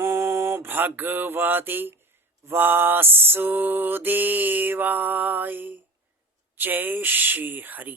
नमो भगवते वासुदेवाय। जय श्री हरि,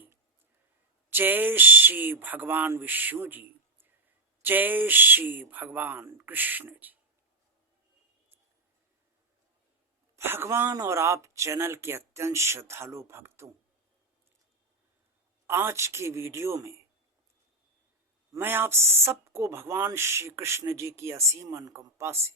जय श्री भगवान विष्णु जी, जय श्री भगवान कृष्ण जी। भगवान और आप चैनल के अत्यंत श्रद्धालु भक्तों, आज की वीडियो में मैं आप सबको भगवान श्री कृष्ण जी की असीम अनुकंपा से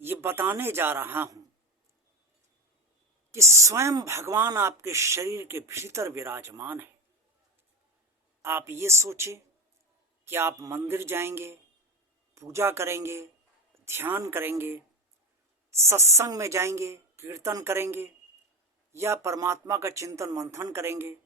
ये बताने जा रहा हूं कि स्वयं भगवान आपके शरीर के भीतर विराजमान है। आप ये सोचें कि आप मंदिर जाएंगे, पूजा करेंगे, ध्यान करेंगे, सत्संग में जाएंगे, कीर्तन करेंगे, या परमात्मा का चिंतन मंथन करेंगे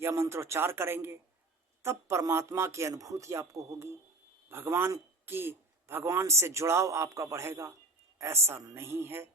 या मंत्रोच्चार करेंगे, तब परमात्मा की अनुभूति आपको होगी, भगवान से जुड़ाव आपका बढ़ेगा। ऐसा नहीं है,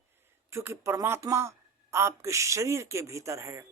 क्योंकि परमात्मा आपके शरीर के भीतर है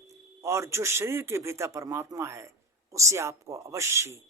और जो शरीर के भीतर परमात्मा है उसे आपको अवश्य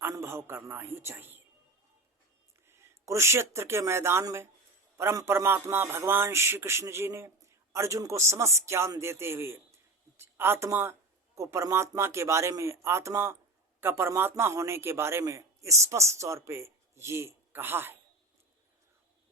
अनुभव करना ही चाहिए। कुरुक्षेत्र के मैदान में परम परमात्मा भगवान श्री कृष्ण जी ने अर्जुन को समस्त ज्ञान देते हुए आत्मा को परमात्मा के बारे में, आत्मा का परमात्मा होने के बारे में स्पष्ट तौर पे ये कहा है।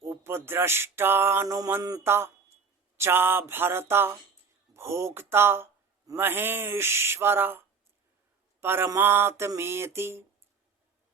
उपद्रष्टानुमंता चा भरता भोक्ता महेश्वरा परमात्मेति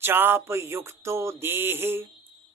चापयुक्तो देहे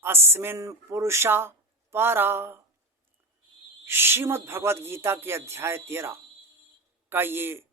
अस्मिन् पुरुषा परा। श्रीमद् भगवद गीता के अध्याय 13 का ये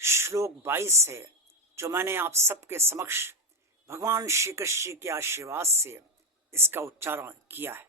श्लोक 22 है, जो मैंने आप सबके समक्ष भगवान श्री कृष्ण के आशीर्वाद से इसका उच्चारण किया है।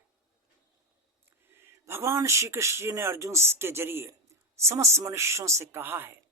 भगवान श्री कृष्ण ने अर्जुन के जरिए समस्त मनुष्यों से कहा है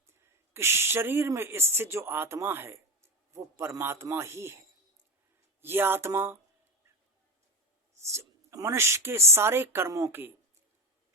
कि शरीर में स्थित जो आत्मा है वो परमात्मा ही है। ये आत्मा मनुष्य के सारे कर्मों की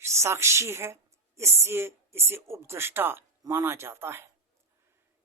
साक्षी है, इसलिए इसे उपद्रष्टा माना जाता है।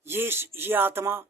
ये आत्मा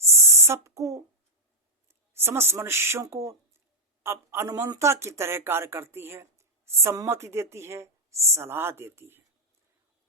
सबको, समस्त मनुष्यों को अब अनुमंता की तरह कार्य करती है, सम्मति देती है, सलाह देती है।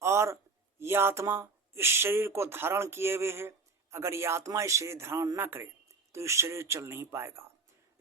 और यह आत्मा इस शरीर को धारण किए हुए है। अगर यह आत्मा इस शरीर धारण न करे तो इस शरीर चल नहीं पाएगा।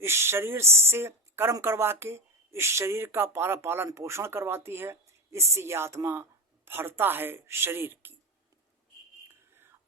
इस शरीर से कर्म करवा के इस शरीर का पालन पोषण करवाती है। इससे यह आत्मा भरता है शरीर की।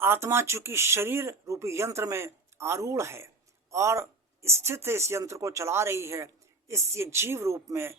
आत्मा चूंकि शरीर रूपी यंत्र में आरूढ़ है और स्थित है, इस यंत्र को चला रही है, इसलिए जीव रूप में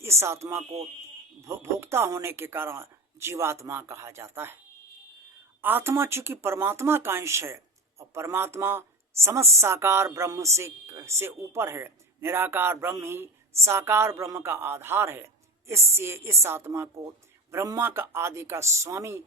इस आत्मा को भोक्ता होने के कारण जीवात्मा कहा जाता है। आत्मा चूंकि परमात्मा का अंश है और परमात्मा समस्त साकार ब्रह्म से ऊपर है, निराकार ब्रह्म ही साकार ब्रह्म का आधार है, इससे इस आत्मा को ब्रह्मा का आदि का स्वामी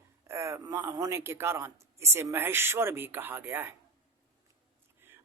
होने के कारण इसे महेश्वर भी कहा गया है।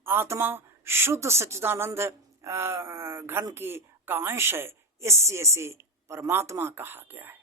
आत्मा शुद्ध सच्चिदानंद घन की का अंश है, इससे इसे परमात्मा कहा गया है।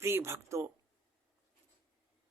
प्रिय भक्तों,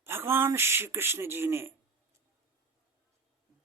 भगवान श्री कृष्ण जी ने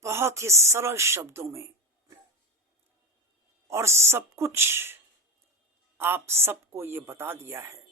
बहुत ही सरल शब्दों में और सब कुछ आप सबको ये बता दिया है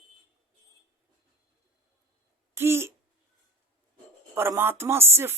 कि परमात्मा सिर्फ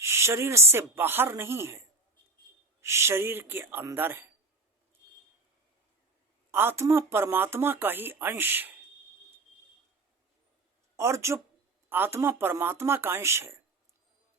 शरीर से बाहर नहीं है, शरीर के अंदर है। आत्मा परमात्मा का ही अंश है और जो आत्मा परमात्मा का अंश है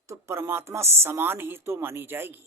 तो परमात्मा समान ही तो मानी जाएगी।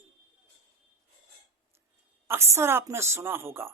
अक्सर आपने सुना होगा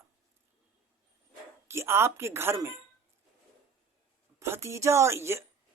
कि आपके घर में भतीजा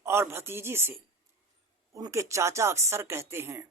और भतीजी से उनके चाचा अक्सर कहते हैं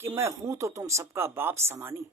कि मैं हूं तो तुम सबका बाप समानी,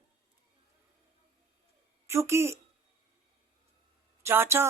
क्योंकि चाचा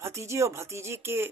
भतीजे और भतीजी के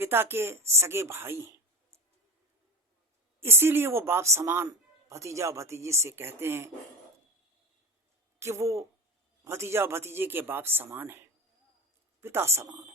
पिता के सगे भाई हैं। इसीलिए वो बाप समान भतीजा और भतीजी से कहते हैं कि वो भतीजा और भतीजे के बाप समान है, पिता समान है।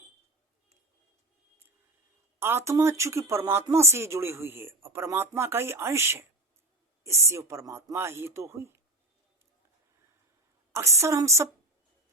आत्मा चूंकि परमात्मा से ही जुड़ी हुई है और परमात्मा का ही अंश है, इससे वो परमात्मा ही तो हुई। अक्सर हम सब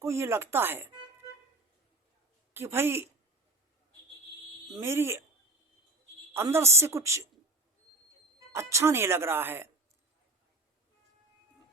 को ये लगता है कि भाई मेरी अंदर से कुछ अच्छा नहीं लग रहा है,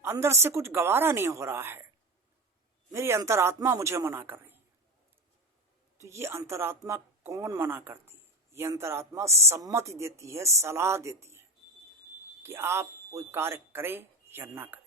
अंदर से कुछ गवारा नहीं हो रहा है, मेरी अंतरात्मा मुझे मना कर रही है। तो ये अंतरात्मा कौन मना करती है? ये अंतरात्मा सम्मति देती है, सलाह देती है कि आप कोई कार्य करें या ना करें।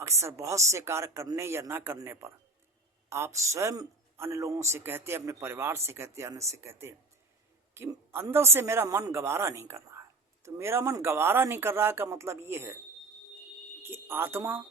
अक्सर बहुत से कार्य करने या ना करने पर आप स्वयं अन्य लोगों से कहते हैं, अपने परिवार से कहते हैं, अन्य से कहते हैं कि अंदर से मेरा मन गवारा नहीं कर रहा है। तो मेरा मन गवारा नहीं कर रहा का मतलब ये है कि आत्मा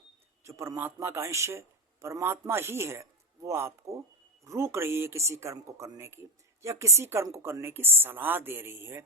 जो परमात्मा का अंश है, परमात्मा ही है, वो आपको रोक रही है किसी कर्म को करने की, या किसी कर्म को करने की सलाह दे रही है,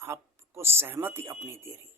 आपको सहमति अपनी दे रही है।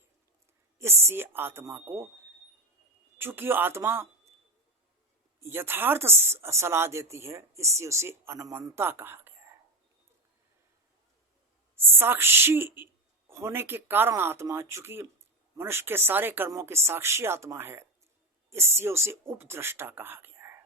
इससे आत्मा को, चूंकि आत्मा यथार्थ सलाह देती है, इससे उसे अनमनता कहा गया है। साक्षी होने के कारण आत्मा, चूंकि मनुष्य के सारे कर्मों की साक्षी आत्मा है, इससे उसे उपद्रष्टा कहा गया है।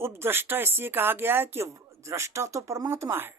उपद्रष्टा इसलिए कहा गया है कि दृष्टा तो परमात्मा है,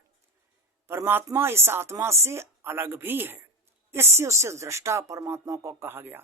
परमात्मा इस आत्मा से अलग भी है, इससे उससे दृष्टा परमात्मा को कहा गया।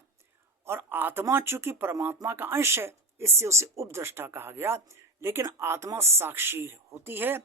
और आत्मा चूंकि परमात्मा का अंश है, इससे उसे उपद्रष्टा कहा गया। लेकिन आत्मा साक्षी होती है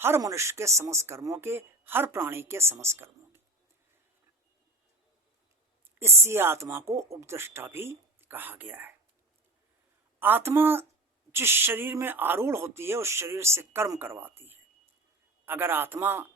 हर मनुष्य के समस्त कर्मों के, हर प्राणी के समस्त कर्मों के, इससे आत्मा को उपद्रष्टा भी कहा गया है। आत्मा जिस शरीर में आरूढ़ होती है, उस शरीर से कर्म करवाती है। अगर आत्मा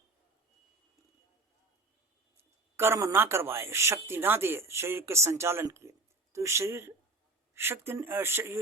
कर्म ना करवाए, शक्ति ना दे शरीर के संचालन की, तो ये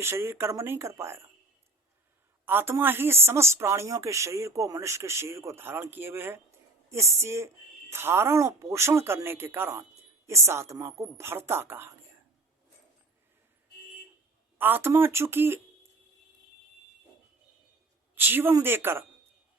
शरीर कर्म नहीं कर पाएगा। आत्मा ही समस्त प्राणियों के शरीर को, मनुष्य के शरीर को धारण किए हुए है। इससे धारण और पोषण करने के कारण इस आत्मा को भर्ता कहा गया है। आत्मा चूंकि जीवन देकर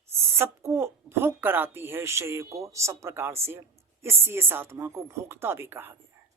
सबको भोग कराती है, शरीर को सब प्रकार से, इसलिए इस आत्मा को भोक्ता भी कहा गया है।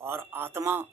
और आत्मा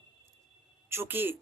चूंकि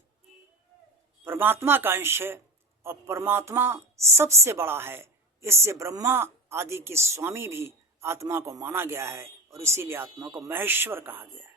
परमात्मा का अंश है और परमात्मा सबसे बड़ा है, इससे ब्रह्मा आदि के स्वामी भी आत्मा को माना गया है, और इसीलिए आत्मा को महेश्वर कहा गया है।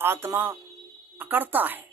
आत्मा अकर्ता है,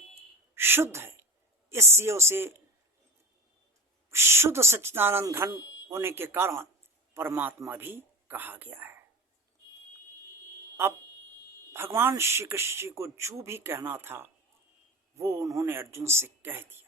शुद्ध है, इसलिए उसे शुद्ध सच्चिदानंद घन होने के कारण परमात्मा भी कहा गया है। अब भगवान श्री कृष्ण जी को जो भी कहना था वो उन्होंने अर्जुन से कह दिया।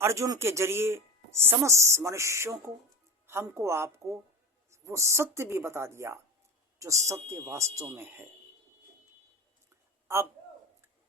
अर्जुन के जरिए समस्त मनुष्यों को, हमको, आपको वो सत्य भी बता दिया जो सत्य वास्तव में है। अब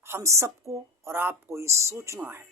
हम सबको और आपको ये सोचना है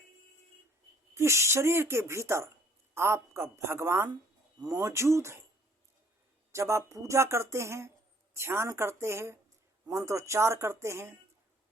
कि शरीर के भीतर आपका भगवान मौजूद है। जब आप पूजा करते हैं, ध्यान करते हैं, मंत्रोच्चार करते हैं,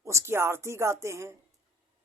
उसकी आरती गाते हैं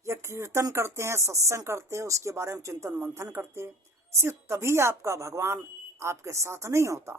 या कीर्तन करते हैं, सत्संग करते हैं, उसके बारे में चिंतन मंथन करते हैं, सिर्फ तभी आपका भगवान आपके साथ नहीं होता,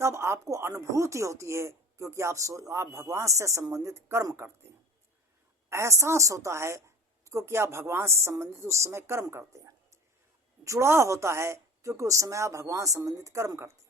तब आपको अनुभूति होती है, क्योंकि आप भगवान से संबंधित कर्म करते हैं। एहसास होता है क्योंकि आप भगवान से संबंधित उस समय कर्म करते हैं। जुड़ाव होता है क्योंकि उस समय आप भगवान संबंधित कर्म करते हैं।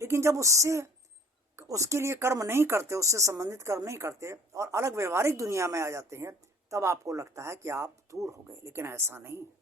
लेकिन जब उसके लिए कर्म नहीं करते, उससे संबंधित कर्म नहीं करते और अलग व्यवहारिक दुनिया में आ जाते हैं, तब आपको लगता है कि आप दूर हो गए। लेकिन ऐसा नहीं है।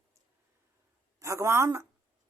भगवान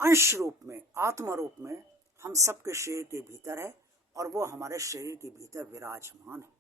अंश रूप में, आत्म रूप में हम सबके शरीर के भीतर है और वो हमारे शरीर के भीतर विराजमान है।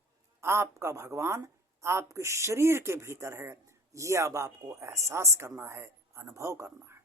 आपका भगवान आपके शरीर के भीतर है, ये अब आपको एहसास करना है, अनुभव करना है।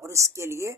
और इसके लिए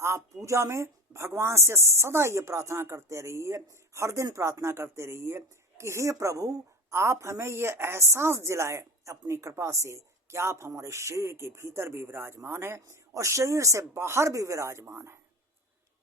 आप पूजा में भगवान से सदा ये प्रार्थना करते रहिए, हर दिन प्रार्थना करते रहिए कि हे प्रभु, आप हमें ये एहसास दिलाएं अपनी कृपा से कि आप हमारे शरीर के भीतर भी विराजमान हैं और शरीर से बाहर भी विराजमान हैं।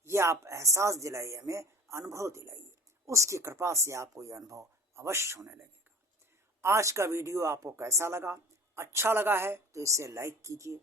ये आप एहसास दिलाइए, हमें अनुभव दिलाइए। उसकी कृपा से आपको ये अनुभव अवश्य होने लगेगा। आज का वीडियो आपको कैसा लगा? अच्छा लगा है तो इसे लाइक कीजिए।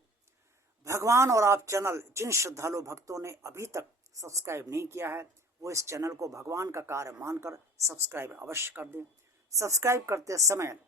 भगवान और आप चैनल जिन श्रद्धालु भक्तों ने अभी तक सब्सक्राइब नहीं किया है, वो इस चैनल को भगवान का कार्य मानकर सब्सक्राइब अवश्य कर दें। सब्सक्राइब करते समय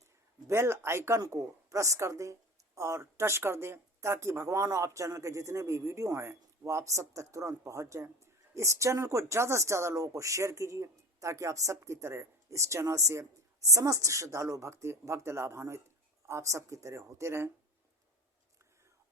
बेल आइकन को प्रेस कर दें और टच कर दें, ताकि भगवान और आप चैनल के जितने भी वीडियो हैं वो आप सब तक तुरंत पहुंच जाएं। इस चैनल को ज़्यादा से ज़्यादा लोगों को शेयर कीजिए, ताकि आप सब की तरह इस चैनल से समस्त श्रद्धालु भक्त लाभान्वित आप सब की तरह होते रहें।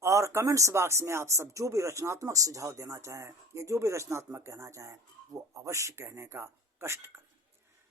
और कमेंट्स बॉक्स में आप सब जो भी रचनात्मक सुझाव देना चाहें या जो भी रचनात्मक कहना चाहें वो अवश्य कहने का कष्ट करें।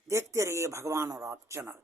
देखते रहिए भगवान और आप चैनल।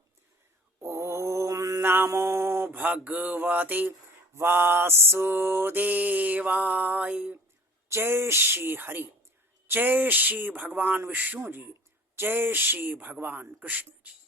ओम नमो भगवते वासुदेवाय। जय श्री हरि, जय श्री भगवान विष्णु जी, जय श्री भगवान कृष्ण जी।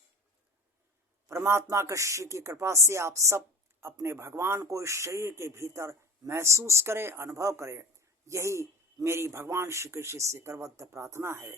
परमात्मा कृष्ण की कृपा से आप सब अपने भगवान को इस शरीर के भीतर महसूस करें, अनुभव करें। यही मेरी भगवान श्री कृष्ण से करबद्ध प्रार्थना है।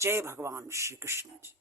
जय भगवान श्री कृष्ण जी।